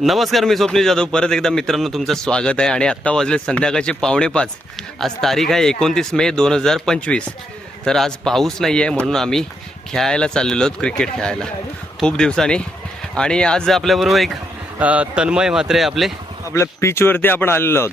नमस्कार, मी स्वप्नील जाधव. परत एकदा मित्रांनो तुमचं स्वागत आहे. आणि आत्ता वाजले संध्याकाळचे 4:45. आज तारीख आहे 29 मे 2025. तर आज पाऊस नाही आहे म्हणून आम्ही खेळायला चाललेलो आहोत, क्रिकेट खेळायला खूप दिवसांनी. आणि आज आपल्याबरोबर एक तन्मय म्हात्रे आपल्या पिचवरती आपण आलेलो आहोत.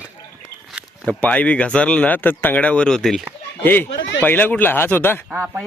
तर पाय बी घसरलं ना तर तांगड्यावर होतील. ए पहिला कुठला? हाच होता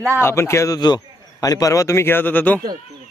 आपण खेळत होतो. आणि परवा तुम्ही खेळत होता तो,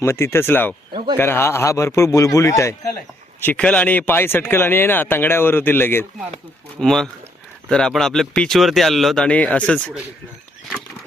मग तिथंच लाव, कारण हा भरपूर बुलबुलीत आहे. चिखल आणि पाय सटकल आणि आहे ना तांगड्यावर होतील लगेच. मग तर आपण आपल्या पिचवरती आलेलो आहोत आणि असंच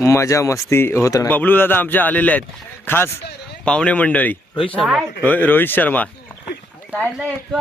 मजा मस्ती होत. बबलू दादा आमचे आलेले आहेत, खास पाहुणे मंडळी. रोहित शर्मा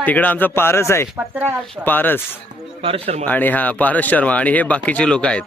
तिकडं आमचा पारस आहे, पारस शर्मा. आणि हा पारस शर्मा आणि हे बाकीचे लोक आहेत.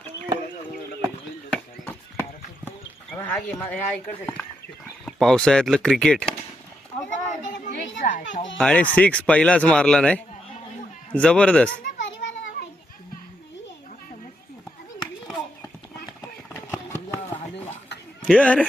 पावसाळ्यातलं क्रिकेट आणि 6 पहिलाच मारला नाही, जबरदस्त. यार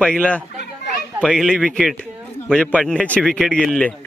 पहिली विकेट म्हणजे पडण्याची विकेट गेलेली आहे.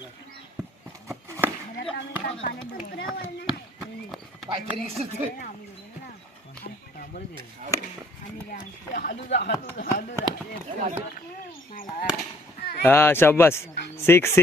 हा शाबास, 6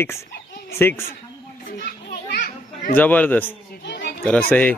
जबरदस्त. तर असं हे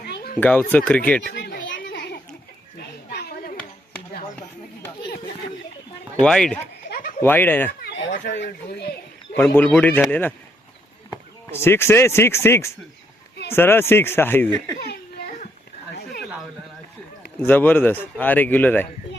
गावचं क्रिकेट. वाईड आहे ना, पण बुलबुडीत झाले ना. 6 आहे, 6 सरळ 6 आहे. जबरदस्त. हा रेग्युलर आहे.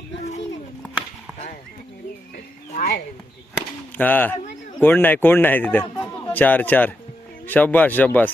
हा कोण नाही तिथं. 4 शाबास.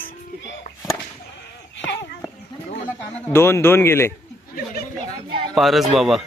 2 गेले. पारस बाबा.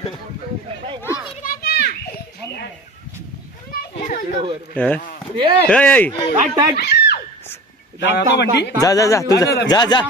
जा तू जा.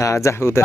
हा जा उतर.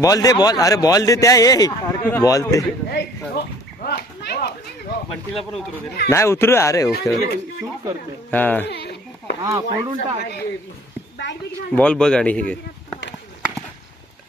बॉल दे. अरे बॉल दे. त्या बॉल दे. नाही उतरू. अरे ओके. हा बॉल बघ. आणि हे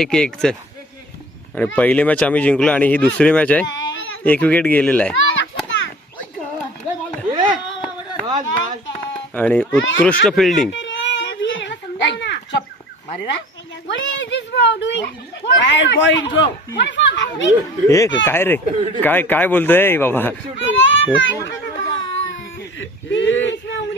1 चल. आणि पहिली मॅच आम्ही जिंकलो आणि ही दुसरी मॅच आहे. 1 विकेट गेलेला आहे. आणि उत्कृष्ट फिल्डिंग. काय रे, काय बोलतोय बाबा?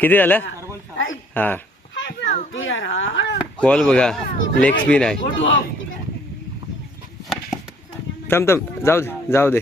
किती झालं? हा बॉल बघा, लेग स्पिन आहे. थांब जाऊ दे.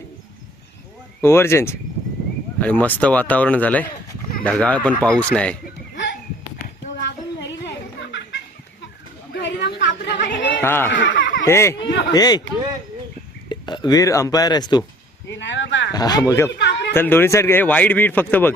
Over change. आणि मस्त वातावरण झालंय, ढगाळ पण पाऊस नाही. हा ए वीर अंपायर आहेस तू. हा मग चल, दोन्ही साईड घे. वाईड बीट फक्त बघ.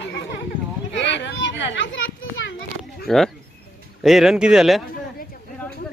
रन किती झाले?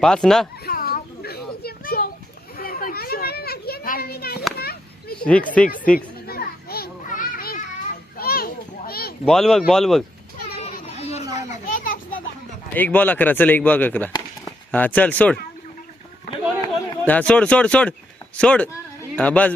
5 ना. 6 बॉल बघ. 1 बॉल 11. चल 1 बॉल 11. हा चल सोड. हा सोड. हा बस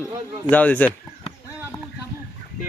जाऊ दे. चल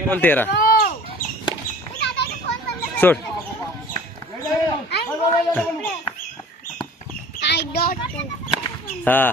बॉल 13. सोड. हा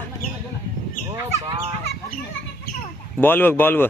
बॉल बघ.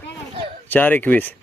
4-21.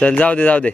चल जाऊ दे.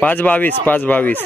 5-22.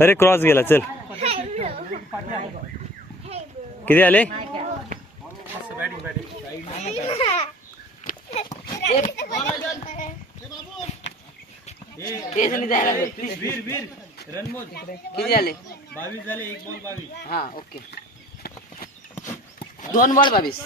अरे क्रॉस गेला. चल किती आले? किती झाले? 22 झाले. 1 बॉल 22. हा ओके. 2 बॉल 22.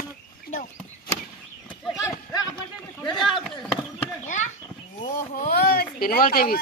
3 बॉल 23.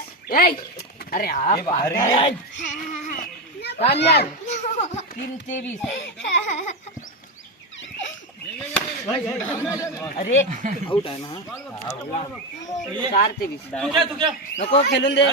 अरे काम यार. 3-23. अरे आउट आहे ना 4-20 नको खेळून दे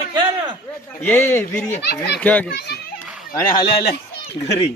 ये विरी आणि आले आले घरी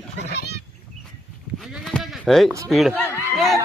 स्पीड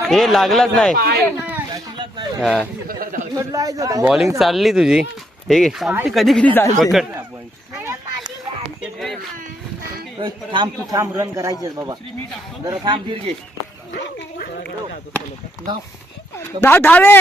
हे लागलाच नाही. बॉलिंग चालली तुझी हे कधी कधी पकड. थांब तू थांब रन करायचे बाबा जरा थांब धीर घे धाव धावे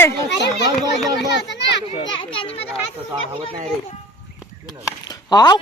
हाव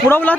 पुढवला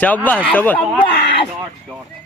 शाबास शाबास.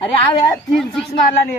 अरे आ यार 3-6 मारला नाही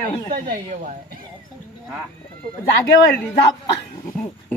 जागेवर झाप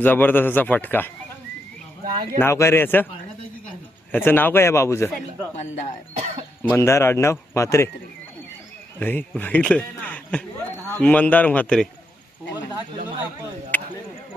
जबरदस्त असा फटका. नाव काय रे याचं याचं नाव काय आहे बाबूचं? मंदार मंदार आडनाव म्हात्रे. हे, बघितलं? मंदार म्हात्रे.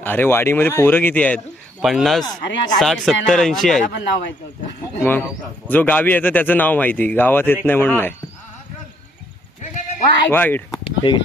अरे वाडीमध्ये पोरं किती आहेत? 50, 60, 70, 80 आहेत. पण नाव माहित नव्हतं मग जो गावी येतं त्याचं नाव माहिती, गावात येत नाही म्हणून नाही. वाईट हे घे.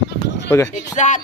बघा एक साथ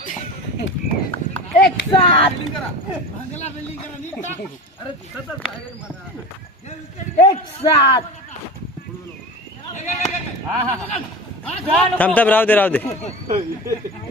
थांब थांब राहू दे.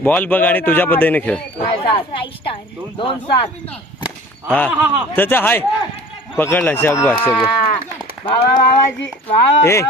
बॉल बघ आणि तुझ्या पद्धतीने खेळ. 2-7 हा त्याचा हाय पकडला. शाबास शाबास. बाबाजी ए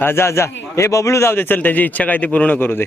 हा जा ए बबलू जाऊ दे. चल त्याची इच्छा काय ती पूर्ण करू दे.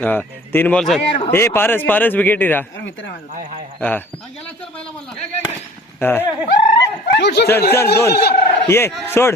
हा 3 बॉल चल. ए पारस विकेट रा. हा चल 2 ये सोड.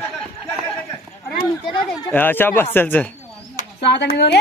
हा शाबास चल 7 आणि 2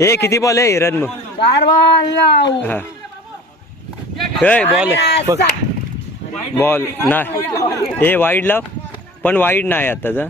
ए किती बॉल आहे रन मग? 4 बॉल हा बॉल आहे बॉल नाही. ए वाईड लाव पण वाईड नाही आताचा.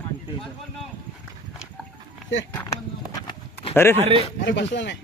अरे बसला नाही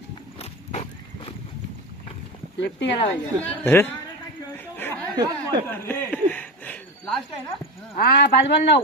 लेफ्टी गेला पाहिजे. अरे हा 5 बॉल 9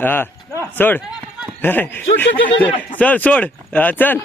हा सोड. चल सोड. हा, चल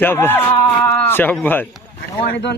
शाबास 9 आणि 2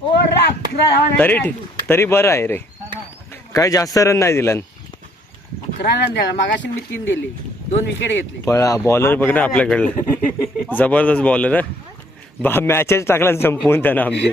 11 तरी बरं आहे रे. काय जास्त रन नाही दिला. 11 रन द्याला मागाशी मी 3 दिले 2 विकेट घेतले. बॉलर बघ ना आपल्याकडलं जबरदस्त बॉलर. मॅचेस टाकला संपवून त्यानं आमची.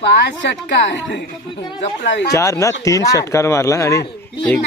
5 षटकार जपला 4 ना 3 षटकार मारला आणि 1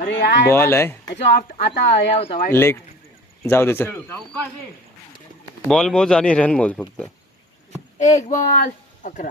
अरे यार बॉल आहे. आता या होता लेग जाऊ दे. बॉल मोज आणि रन मोज फक्त. 1 बॉल 11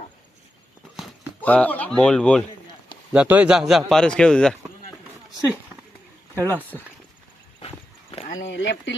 हा बोल जातोय. जा पारस खेळू जा. आणि लेफ्टी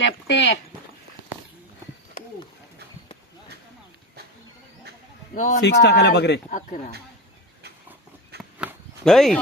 6 टाकायला बघ रे. 11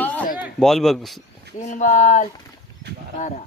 बॉल बघ. 3 बॉल 12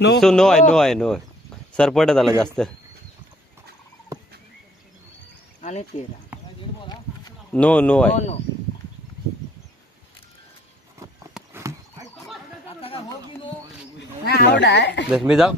नो आहे सरपटत आला जास्त. आणि 13 नो आहे. आउट आहे. मी जाऊ.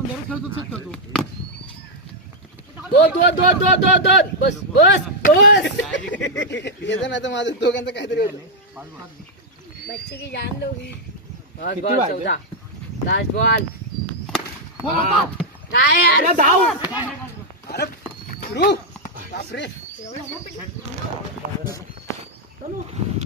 दोन बस येतं नाही तर माझं दोघांचं काहीतरी होतं. बच्चे की जान लोगी. 14 लास्ट बॉल काय यार धाव. बापरे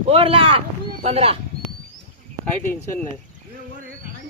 ओरला 15 काही टेन्शन नाही.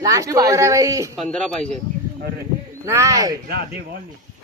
लास्ट ओव्हर आहे भाई. 15 पाहिजे. नाही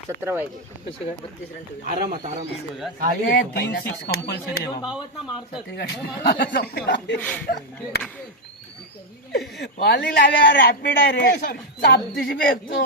17 पाहिजे. कसे काय 32 रन ठेवले. आरामात 3-6 कंपल्सरी आहे. बॉलिंग लागल्या रॅपिड आहे रे. साबतीशी फेकतो.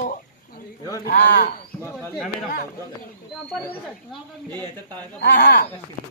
हा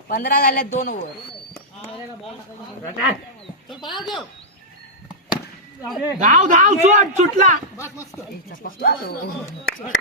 15 झाले 2 ओव्हर. धाव धाव शॉट सुटला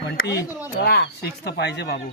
बंटी सोळा. 6 तर पाहिजे बाबू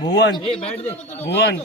भुवन भुवन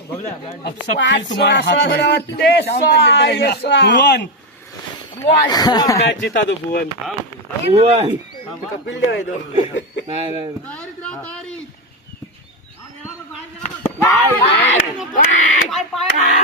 अब सब खेल तुम्हारे हाथ में भुवन मैच जीता दो भुवन भुवन कपिल देव आहे तो. नाही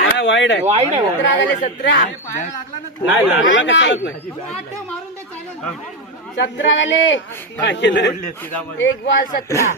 नाही वाईड आहे 17 झाले 17. नाही लागला कशालाच नाही 17 झाले. काय केलं 1 बॉल 17.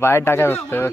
बाहेर टाकाय बघतो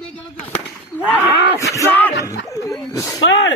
पड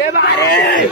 ए बारे.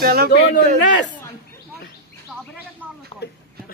त्याला 2 उन्नस.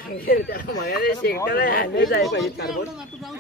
त्याला म्हणाले शेकटाला हॅन्डल जायला पाहिजे कार्बन.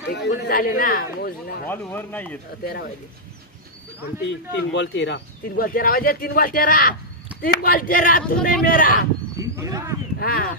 19 झाले ना मोज ना. बॉल वर नाही येत 13 वाजले. बंटी 3 बॉल 13 3 बॉल 13 वाजे. 3 बॉल 13. 3 बॉल 13 तू नाही मेरा. हाँ.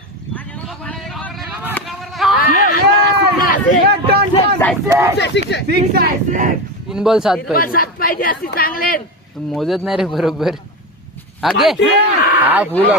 तीन बॉल 7 पाहिजे 7 पाहिजे अशी चांगले. मोजत नाही रे बरोबर आगे हा फुल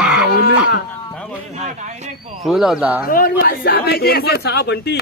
फुल होता 2 बॉल 6 पाहिजे. 2 बॉल 6 बंटी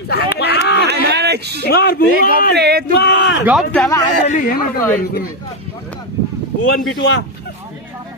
भुवन बिटवा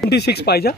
26 पाहिजे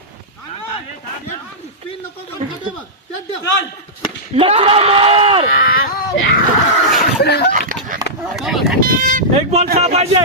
एक बॉल 6 पाहिजे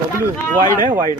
बबलू वाईड आहे वाईड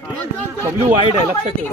बबलू वाईड आहे लक्षात ठेव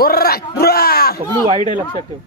बबलू वाईड आहे लक्षात ठेव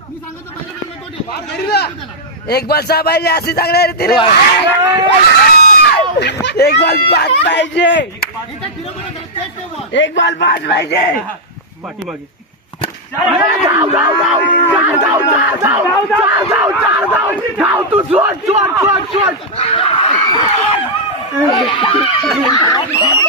1 बॉल 6 पाहिजे अशी चांगले रे तिने. 1 बॉल 5 पाहिजे. 1 बॉल 5 पाहिजे. पाठीमागे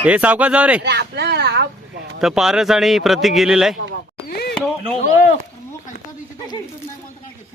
हे सावकाश जाऊ रे आपल्याला तर पारस आणि प्रतीक गेलेला आहे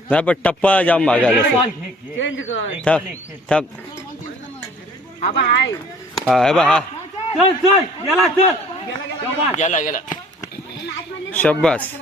नाही पण टप्पा जाम मागायला चेंज कर. थांब थांब आबा हाय. हा हे बा हा चल चल गेला चल गेला गेला शब्बास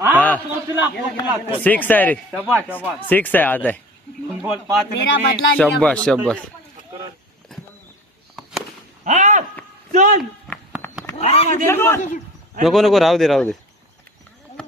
हा 6 आहे रे 6 आहे आता आहे बॉल 5 शब्बास शब्बास चल नको नको राहू दे राहू दे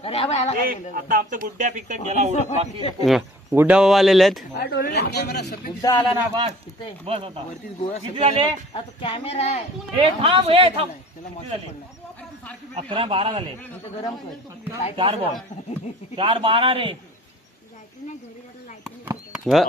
अरे आबा याला काय केलं? आता आमचं गुड्ड्या पिक्चर गेला उडत बाकी हं. गुड्डा बाबा आलेले आहेत गुड्डा आला ना बस बस आता किती झाले आता कॅमेरा आहे. ए थांब 11 12 झाले इथं गरम कर. 4 बॉल 4 12 रे हं.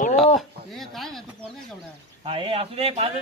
हा ए असू दे 5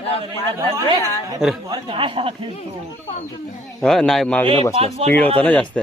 हं, नाही मागणं बसला स्पीड होता ना जास्त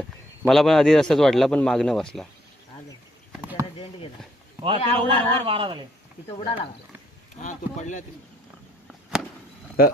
मला पण आधी असंच वाटलं पण मागणं बसला त्याला डेंट गेला. ओव्हर 12 झाले तिथं उडा लागा.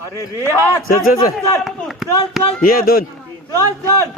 अरे रे चल चल चल चल चल ये 2 चल चल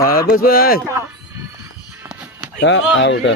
हा बस बस हा आउट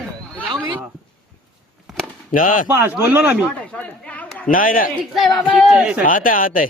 हा पास बोललो ना मी नाही नाही ठीक आहे बाबा. आता आहे आता आहे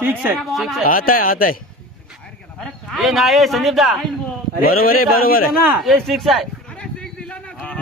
6 आहे आता आहे आता आहे ए नाही संदीप दा बरोबर आहे बरोबर आहे ए 6 आहे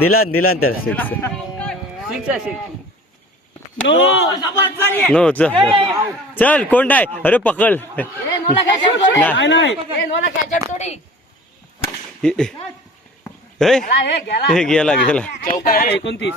दिला दिला तर 6 6 आहे 6 नो चल चल कोण नाही अरे पकड ए नोला कॅचअप थोडी. नाही. नाही ए नोला कॅचअप थोडी. हे गेला हे गेला. हे गेला गेला चौका आहे 29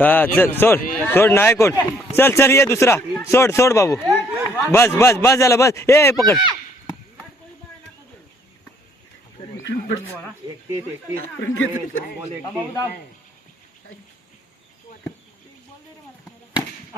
हा चल सोड सोड नाही कोण चल चल ये दुसरा सोड सोड बाबू बस बस बस झालं बस ए पकड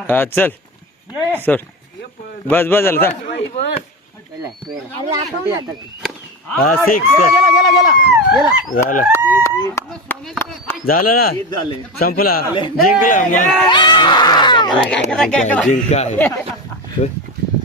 हा चल सोड बस बस झालं थांब. By bus. गेला. हा 6 झालं झालं ना संपला जिंकला मग. जिंका आहे.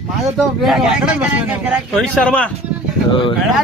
माझा तो रोहित शर्मा हो.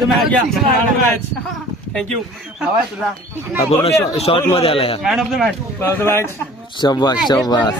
मॅच थँक्यू हा पूर्ण शॉर्ट मध्ये आला ह्या मॅन ऑफ द मॅच शाबास शाबास.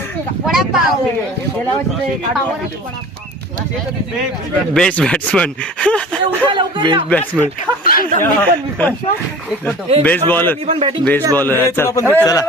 Best batsman. Best batsman. Best bowler. Best bowler. चला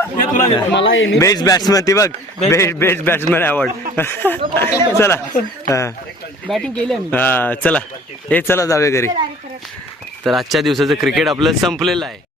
बेस्ट बॅट्समन ती बघ. Best batsman award. चला बॅटिंग केली आम्ही. हा चला. हे चला जाऊया घरी. तर आजच्या दिवसाचं क्रिकेट आपलं संपलेलं आहे.